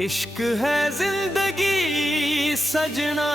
इश्क है जिंदगी सजना,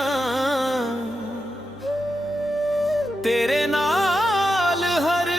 तेरे नाल हर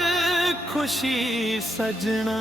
खुशी सजना।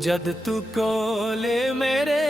जद तू कोले मेरे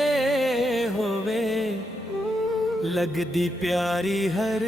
होवे, लगदी प्यारी हर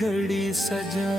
घड़ी सजा।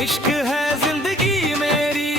इश्क है जिंदगी मेरी,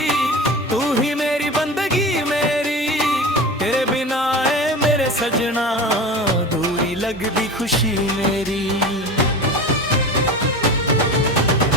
तू ही मेरी बंदगी मेरी। तेरे बिना है मेरे सजना, दूरी लगदी खुशी मेरी।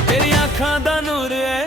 तेरी आँखां दा नूर है,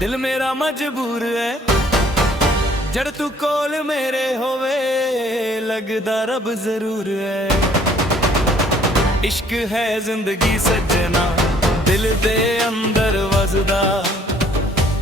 दिल मेरा मजबूर है। जड़ तू कोल मेरे होवे, लगदा रब जरूर है। इश्क है जिंदगी सजना, दिल दे अंदर वसदा।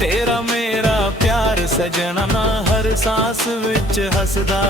तेरा मेरा प्यार सजना, ना हर सांस विच हसदा।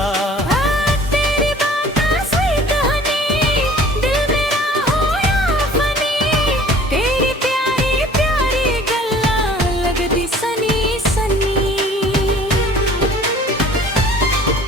तेरी बातां स्वीट हनी, दिल मेरा होया फनी। तेरी प्यारी प्यारी गल्लां लगदी सनी सनी।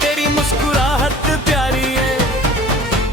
तेरी मुस्कुराहट प्यारी है,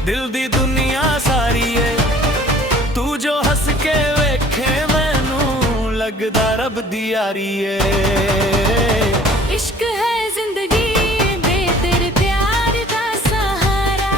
दिल दी दुनिया सारी है। तू जो हंस के वेखे मैनू, लगदा रब दी यारी है। इश्क है जिंदगी में तेरे प्यार दा सहारा।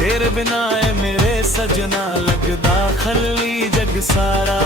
तेरे बिना है मेरे सजना, लगदा खली जग सारा।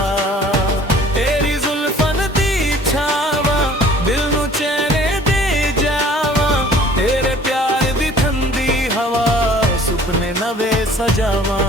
तेरी जुल्फन दी छावा, दिल नू चैने दे जावा। तेरे प्यार दी ठंडी हवा, सुपने नवे सजावा।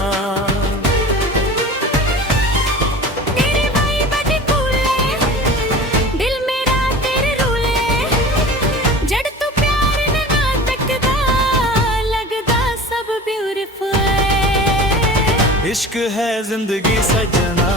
इश्क है जिंदगी सजना,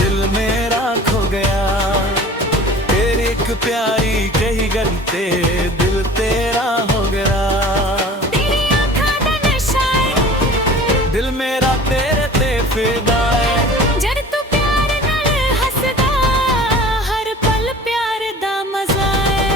दिल मेरा खो गया। तेरी एक प्यारी कही गल ते, दिल तेरा हो गया। तेरी आँखां दा नशा है, दिल मेरा तेरे ते फिदा है। जड़ तू प्यार नाल हसदा, हर पल प्यार दा मजा है।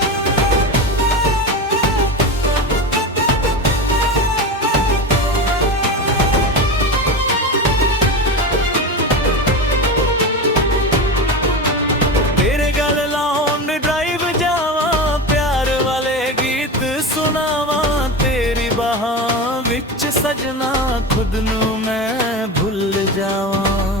विच सजना खुद नू मैं भूल जावां।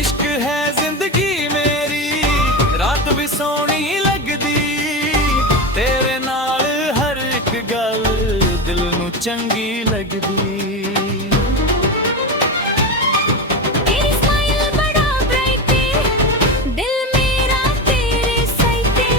इश्क है जिंदगी मेरी, रात भी सोहनी लगदी। तेरे नाल हर एक गल दिल नू चंगी लगदी। तेरी स्माइल बड़ा ब्राइट है, दिल मेरा तेरे साइड है।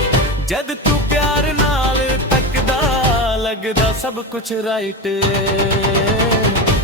जद तू प्यार नाल तकदा, लगदा सब कुछ राइट।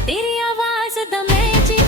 तेरी आवाज दा मैजिक,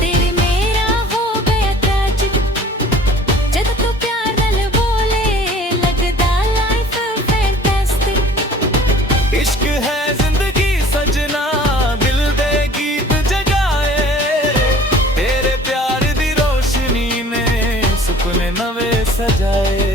तेरे मेरा हो गया ट्रैजिक। जद तू प्यार नाल बोले, लगदा लाइफ फैंटास्टिक। इश्क है जिंदगी सजना, दिल दे गीत जगाए। तेरे प्यार दी रोशनी ने सुपने नवे सजाए।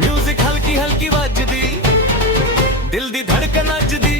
म्यूजिक हल्की हल्की वजदी, दिल दी धड़कन अजदी।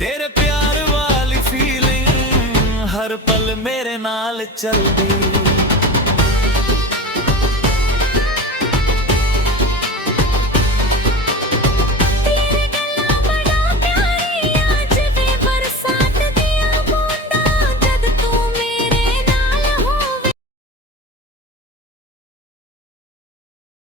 तेरे प्यार वाली फीलिंग हर पल मेरे नाल चलदी।